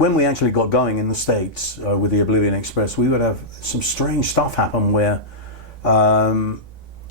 when we actually got going in the States with the Oblivion Express, we would have some strange stuff happen where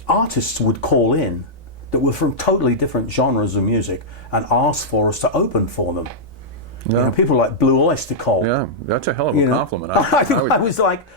artists would call in that were from totally different genres of music and ask for us to open for them. Yeah. You know, people like Blue Oyster Cult. Yeah, that's a hell of a compliment. I was like,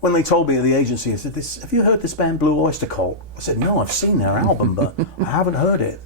when they told me at the agency, I said, have you heard this band Blue Oyster Cult? I said, no, I've seen their album, but I haven't heard it.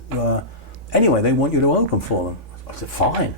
Anyway, they want you to open for them. I said, fine.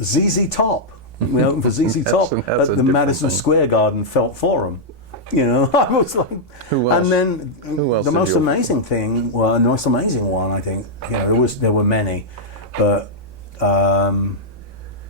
ZZ Top. We opened for ZZ Top that's at the Madison Square Garden Forum. You know, I was like, who else? And then Who else the most amazing thing, well, the most amazing one, I think, you know, there were many, but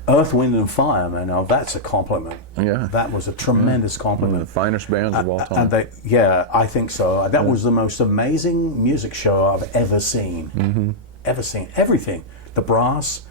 Earth, Wind and Fire, man, now that's a compliment. Yeah. That was a tremendous compliment. One of the finest bands of all time. And yeah, I think so. That was the most amazing music show I've ever seen. Mm-hmm. Ever seen. Everything. The brass,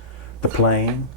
the playing,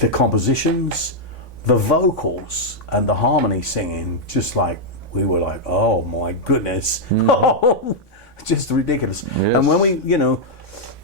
the compositions, the vocals, and the harmony singing, just like, we were like, oh my goodness. Oh, just ridiculous. Yes. And when we, you know,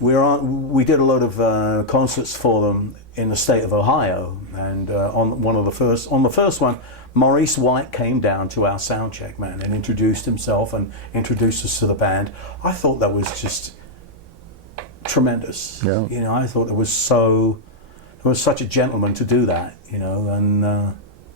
we did a lot of concerts for them in the state of Ohio, and on the first one, Maurice White came down to our sound check, man, and introduced himself and introduced us to the band. I thought that was just tremendous. Yeah. You know, I thought it was such a gentleman to do that, you know, and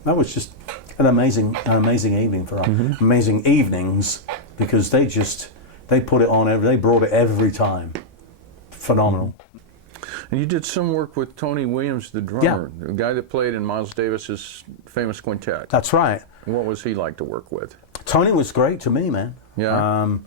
that was just an amazing evening for us. Mm-hmm. Amazing evenings, because they put it on they brought it every time. Phenomenal. And you did some work with Tony Williams, the drummer, the guy that played in Miles Davis's famous quintet. That's right. And what was he like to work with? Tony was great to me, man. Yeah.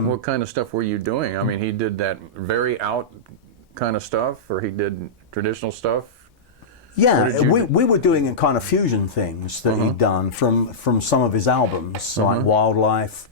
What kind of stuff were you doing? I mean, he did that very out kind of stuff, or he did traditional stuff? Yeah, we were doing kind of fusion things that he'd done from some of his albums, like Wildlife,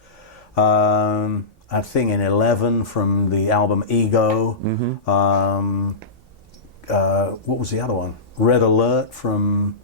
a thing in 11 from the album Ego. What was the other one? Red Alert from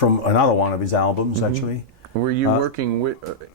another one of his albums, actually. Were you working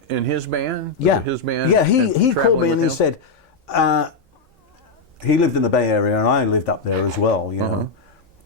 in his band? Yeah. His band? Yeah, he called me and he said, he lived in the Bay Area and I lived up there as well, you know.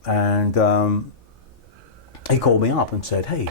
And he called me up and said, hey,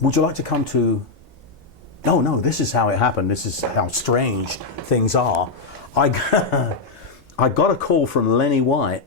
would you like to come to... No, this is how it happened. This is how strange things are. I got a call from Lenny White.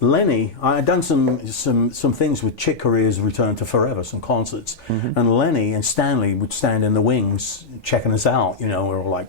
Lenny, I had done some things with Chick Corea's Return to Forever, some concerts, and Lenny and Stanley would stand in the wings checking us out. You know, we were like,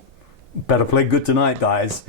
better play good tonight, guys.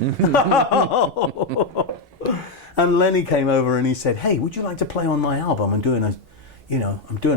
And Lenny came over and he said, hey, would you like to play on my album? I'm doing a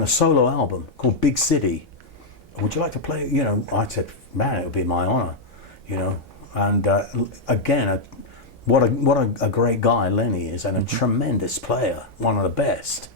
solo album called Big City. Would you like to play? You know, I said, man, it would be my honor, you know. And again, what a great guy Lenny is, and a tremendous player, one of the best.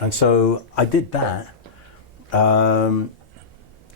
And so I did that, and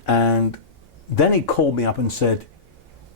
then he called me up and said,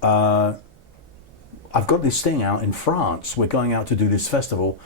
I've got this thing out in France. We're going out to do this festival.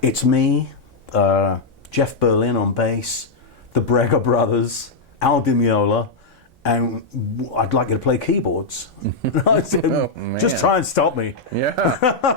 It's me, Jeff Berlin on bass, the Brecker Brothers, Al Di Meola, and I'd like you to play keyboards. And I said, just try and stop me. Yeah.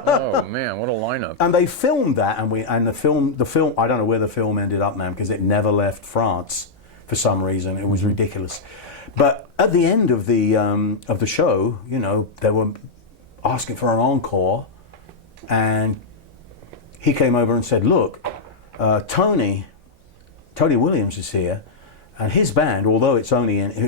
Oh man, what a lineup. And they filmed that, and the film, I don't know where the film ended up, man, because it never left France for some reason. It was ridiculous. But at the end of the show, you know, they were asking for an encore, and he came over and said, look, Tony Williams is here. And his band, although it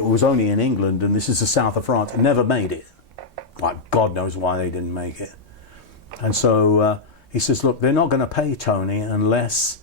was only in England, and this is the south of France, never made it. Like, God knows why they didn't make it. And so he says, look, they're not going to pay Tony unless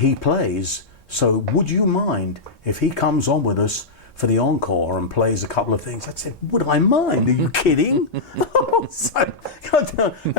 he plays. So would you mind if he comes on with us for the encore and plays a couple of things? I said, would I mind? Are you kidding? A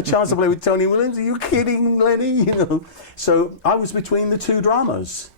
chance to play with Tony Williams? Are you kidding, Lenny? You know. So I was between the two drummers.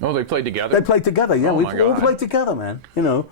Oh, they played together? They played together, yeah. We all played together, man, you know.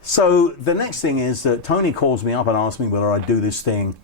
So the next thing is that Tony calls me up and asks me whether I'd do this thing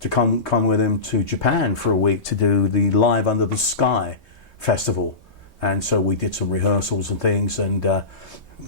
to come with him to Japan for a week to do the Live Under the Sky festival. And so we did some rehearsals and things, and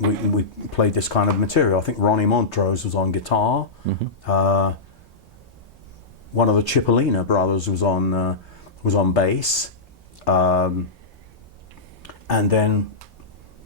we played this kind of material. I think Ronnie Montrose was on guitar. one of the Cipollina brothers was on bass, and then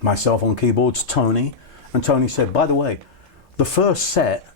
myself on keyboards, Tony. And Tony said, by the way, the first set,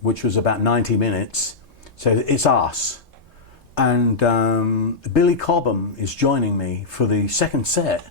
which was about 90 minutes, said it's us. And Billy Cobham is joining me for the second set.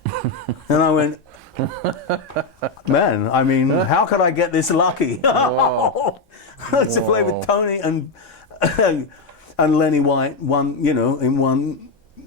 And I went, man, I mean, how could I get this lucky? To play with Tony and Lenny White in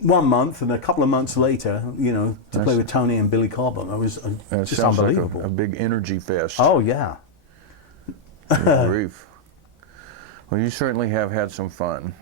one month, and a couple of months later, to play with Tony and Billy Cobham. It was just unbelievable. Like a big energy fest. Oh yeah. Good grief. Well, you certainly have had some fun.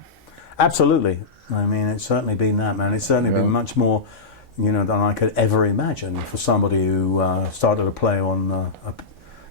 Absolutely. I mean, it's certainly been that, man. It's certainly been much more, than I could ever imagine for somebody who started to play on,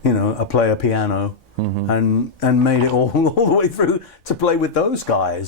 a piano and made it all the way through to play with those guys.